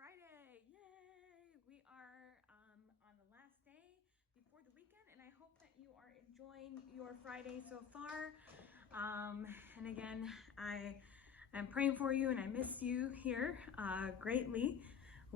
Friday. Yay! We are on the last day before the weekend, and I hope that you are enjoying your Friday so far. And again, I'm praying for you, and I miss you here greatly.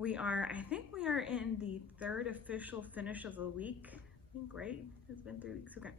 I think we are in the third official finish of the week. I think, right? It's been 3 weeks. Okay.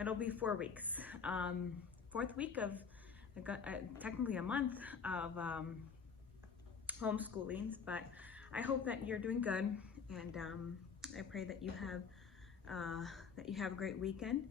It'll be 4 weeks. Fourth week of technically a month of homeschoolings, but I hope that you're doing good, and I pray that you have a great weekend.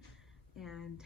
And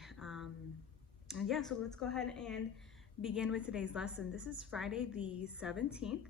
yeah, so let's go ahead and begin with today's lesson. This is Friday the 17th,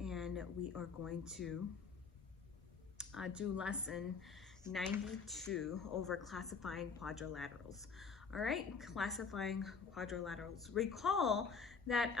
and we are going to do lesson 92 over classifying quadrilaterals. All right, classifying quadrilaterals. Recall that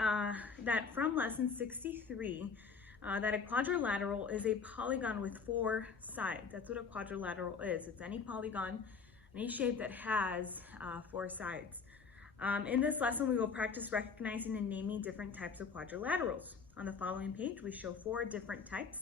that from lesson 63, that a quadrilateral is a polygon with 4 sides. That's what a quadrilateral is. It's any polygon, any shape that has 4 sides. In this lesson, we will practice recognizing and naming different types of quadrilaterals. On the following page, we show 4 different types,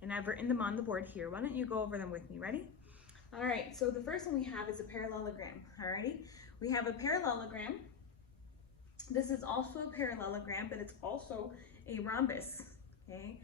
and I've written them on the board here. Why don't you go over them with me? Ready? All right, so the first one we have is a parallelogram. Alrighty, we have a parallelogram. This is also a parallelogram, but it's also a rhombus. Okay,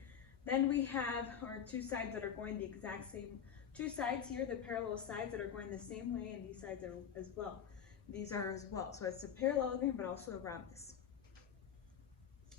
then we have our 2 sides that are going the exact same. 2 sides here, the parallel sides that are going the same way, and these sides are as well. These are as well. So it's a parallelogram, but also a rhombus.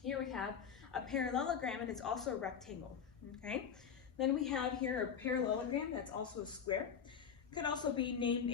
Here we have a parallelogram, and it's also a rectangle. Okay. Then we have here a parallelogram that's also a square. Could also be named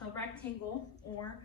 a rectangle or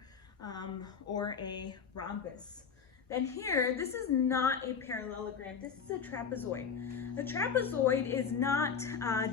a rhombus. Then here, this is not a parallelogram. This is a trapezoid. The trapezoid is not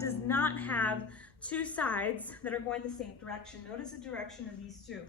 does not have 2 sides that are going the same direction. Notice the direction of these two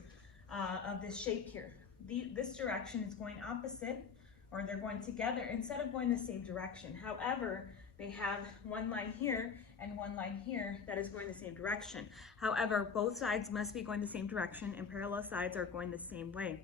of this shape here. This direction is going opposite, or they're going together instead of going the same direction. However, they have one line here and one line here that is going the same direction. However, both sides must be going the same direction, and parallel sides are going the same way.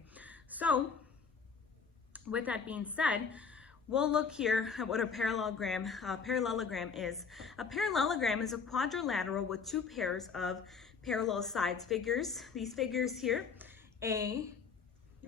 So, with that being said, we'll look here at what a parallelogram is. A parallelogram is a quadrilateral with 2 pairs of parallel sides. These figures here, A,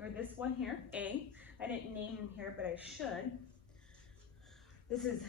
or this one here, A. I didn't name them here, but I should. This is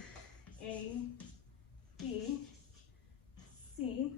A, B, C,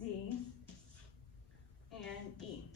D, and E.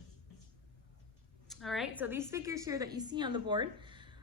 All right, so these figures here that you see on the board,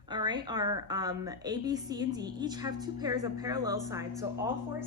all right, are A, B, C, and D. Each have 2 pairs of parallel sides. So all 4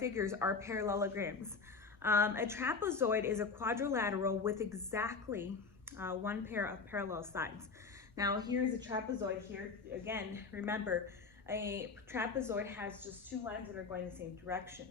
figures are parallelograms. A trapezoid is a quadrilateral with exactly 1 pair of parallel sides. Now here's a trapezoid here. Again, remember, a trapezoid has just 2 lines that are going the same direction.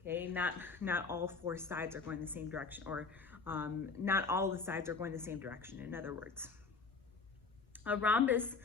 Okay, not all 4 sides are going the same direction, or not all the sides are going the same direction, in other words. A rhombus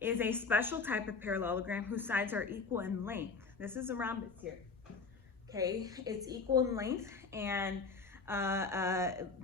is a special type of parallelogram whose sides are equal in length. This is a rhombus here. Okay, it's equal in length, and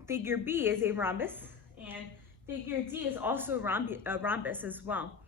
figure B is a rhombus, and figure D is also a rhombus as well.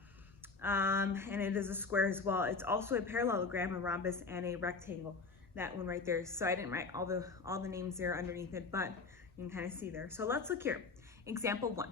And it is a square as well. It's also a parallelogram, a rhombus, and a rectangle. That one right there. So I didn't write all the names there underneath it, but you can kind of see there. So let's look here. Example 1.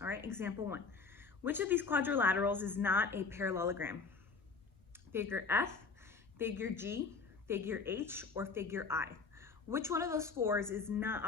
All right, example 1. Which of these quadrilaterals is not a parallelogram? Figure F, figure G, figure H, or figure I? Which one of those 4 is not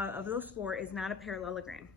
a parallelogram?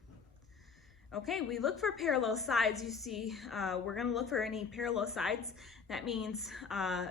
Okay, we look for parallel sides. You see, we're going to look for any parallel sides. That means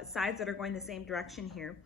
sides that are going the same direction here.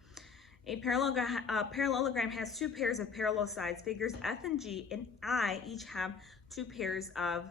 A parallelogram has 2 pairs of parallel sides. Figures F and G and I each have 2 pairs of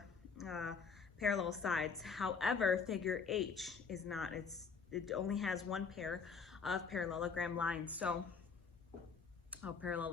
parallel sides. However, figure H is not. It only has 1 pair of parallelogram lines. So, parallel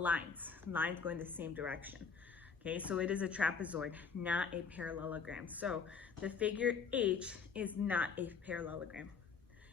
lines going the same direction. Okay, so it is a trapezoid, not a parallelogram. So the figure H is not a parallelogram.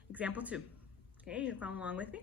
Example 2. Okay, you follow along with me?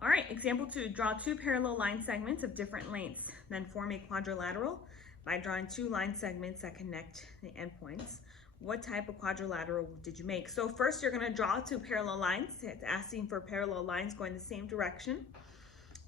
All right, example 2. Draw 2 parallel line segments of different lengths, then form a quadrilateral by drawing 2 line segments that connect the endpoints. What type of quadrilateral did you make? So first you're going to draw two parallel lines. It's asking for parallel lines going the same direction.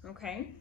Okay.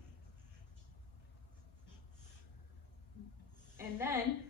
And then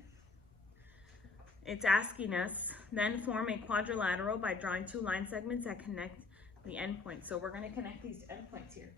it's asking us, then form a quadrilateral by drawing two line segments that connect the endpoints. So we're going to connect these endpoints here.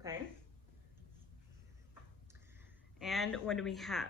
Okay. And what do we have?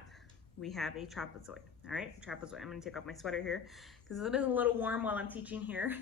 We have a trapezoid. All right, trapezoid. I'm going to take off my sweater here because it is a little warm while I'm teaching here.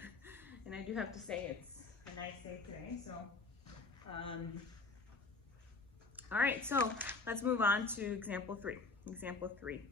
And I do have to say it's a nice day today. So, all right, so let's move on to example 3. Example 3.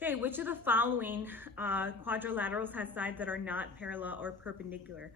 Okay, which of the following quadrilaterals has sides that are not parallel or perpendicular?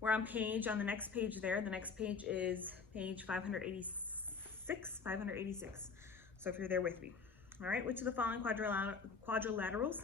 We're on the next page there. The next page is page 586, 586. So if you're there with me. All right, which of the following quadrilaterals,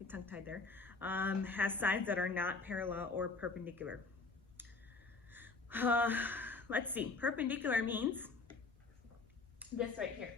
get tongue-tied there, has sides that are not parallel or perpendicular? Let's see, perpendicular means this right here.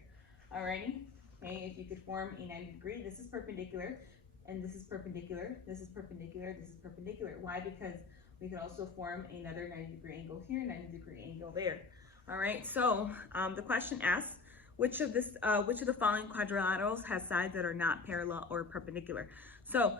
Alrighty, okay, if you could form a 90 degree, this is perpendicular, and this is perpendicular, this is perpendicular, this is perpendicular. Why? Because we could also form another 90 degree angle here, 90 degree angle there. All right, so the question asks, which of the following quadrilaterals has sides that are not parallel or perpendicular? So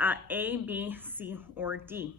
A, B, C, or D.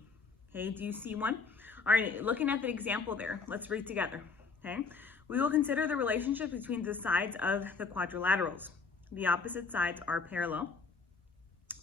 Okay, do you see one? All right, looking at the example there, let's read together. Okay, we will consider the relationship between the sides of the quadrilaterals. The opposite sides are parallel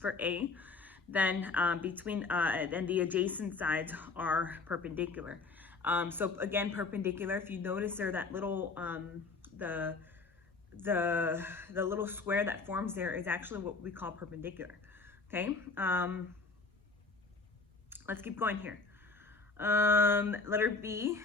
for A, then and the adjacent sides are perpendicular. So again, perpendicular. If you notice there, that little the little square that forms there is actually what we call perpendicular. Okay, let's keep going here. Letter B,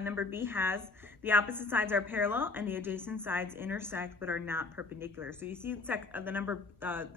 number B has the opposite sides are parallel and the adjacent sides intersect but are not perpendicular. So you see the number, lost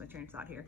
my train of thought here.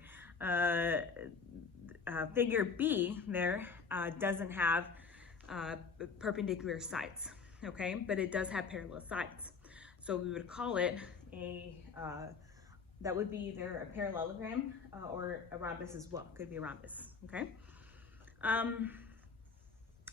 Figure B there doesn't have perpendicular sides, okay, but it does have parallel sides. So we would call it that would be either a parallelogram or a rhombus as well. Could be a rhombus, okay?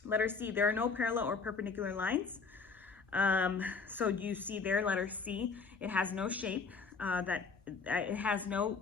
Letter C, there are no parallel or perpendicular lines. So you see there, letter C, it has no shape, it has no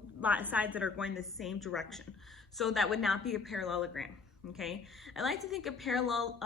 sides that are going the same direction. So that would not be a parallelogram, okay? I like to think of parallel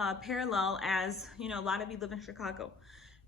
as, you know, a lot of you live in Chicago,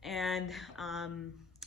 and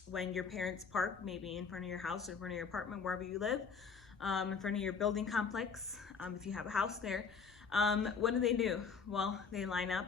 when your parents park maybe in front of your house or in front of your apartment, wherever you live, in front of your building complex, if you have a house there, what do? Well, they don't line up.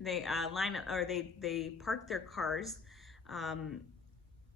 They line up, or they park their cars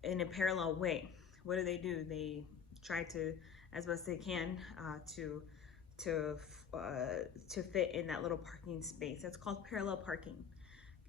in a parallel way. What do? They try to, as best they can, to fit in that little parking space. That's called parallel parking.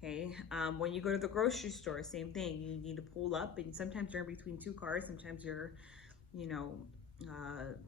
Okay, when you go to the grocery store, same thing. You need to pull up, and sometimes you're in between two cars. Sometimes you're, you know,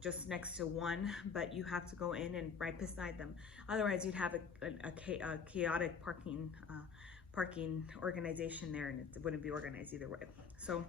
just next to one, but you have to go in and right beside them. Otherwise, you'd have a chaotic parking organization there, and it wouldn't be organized either way. So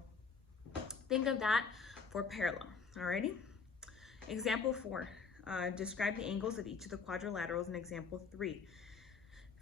think of that for parallel. Alrighty. Example 4. Describe the angles of each of the quadrilaterals in example 3.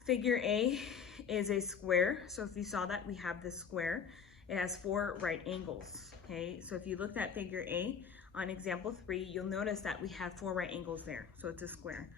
Figure A is a square. So if you saw that, we have this square. It has 4 right angles. Okay, so if you looked at figure A on example 3, you'll notice that we have 4 right angles there. So it's a square.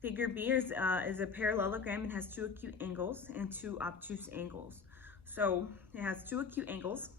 Figure B is a parallelogram. It has 2 acute angles and 2 obtuse angles. So it has 2 acute angles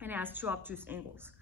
and it has 2 obtuse angles.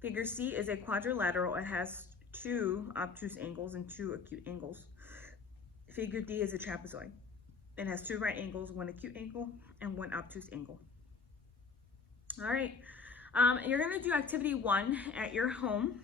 Figure C is a quadrilateral. It has 2 obtuse angles and 2 acute angles. Figure D is a trapezoid. It has 2 right angles, 1 acute angle, and 1 obtuse angle. All right, you're gonna do activity 1 at your home.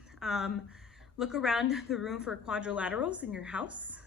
Look around the room for quadrilaterals in your house,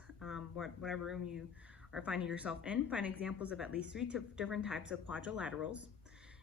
whatever room you are finding yourself in. Find examples of at least 3 different types of quadrilaterals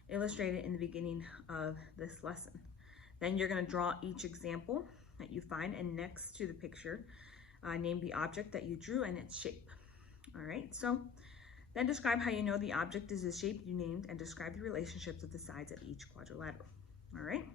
illustrated in the beginning of this lesson. Then you're gonna draw each example that you find, and next to the picture, name the object that you drew and its shape. All right, so Then describe how you know the object is the shape you named and describe the relationships of the sides of each quadrilateral. All right.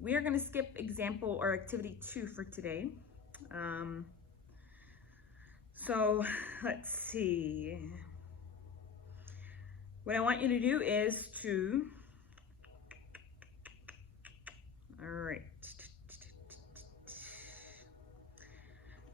We are going to skip example or activity 2 for today. So let's see. What I want you to do is to, all right.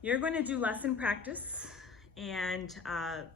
You're going to do lesson practice and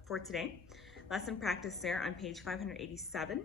for today. Lesson practice there on page 587.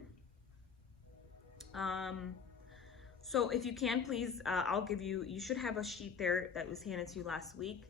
So if you can, please, I'll give you, you should have a sheet there that was handed to you last week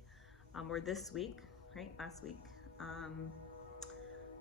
or this week, right? Last week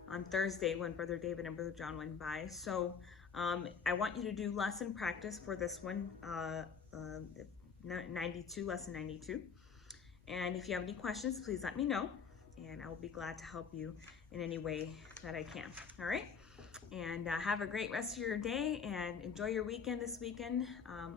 on Thursday when Brother David and Brother John went by. So I want you to do lesson practice for this one, 92, lesson 92. And if you have any questions, please let me know, and I will be glad to help you in any way that I can. All right? And have a great rest of your day and enjoy your weekend this weekend.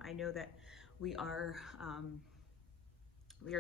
I know that we are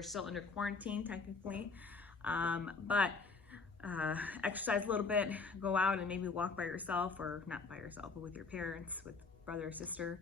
still under quarantine technically, but exercise a little bit, go out and maybe walk by yourself, or not by yourself, but with your parents, with brother or sister.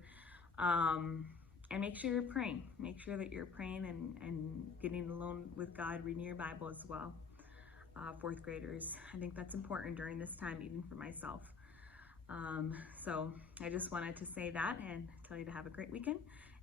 And make sure you're praying. Make sure that you're praying and getting alone with God, reading your Bible as well. Fourth graders, I think that's important during this time, even for myself. So I just wanted to say that and tell you to have a great weekend,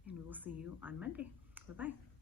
and we will see you on Monday. Bye-bye.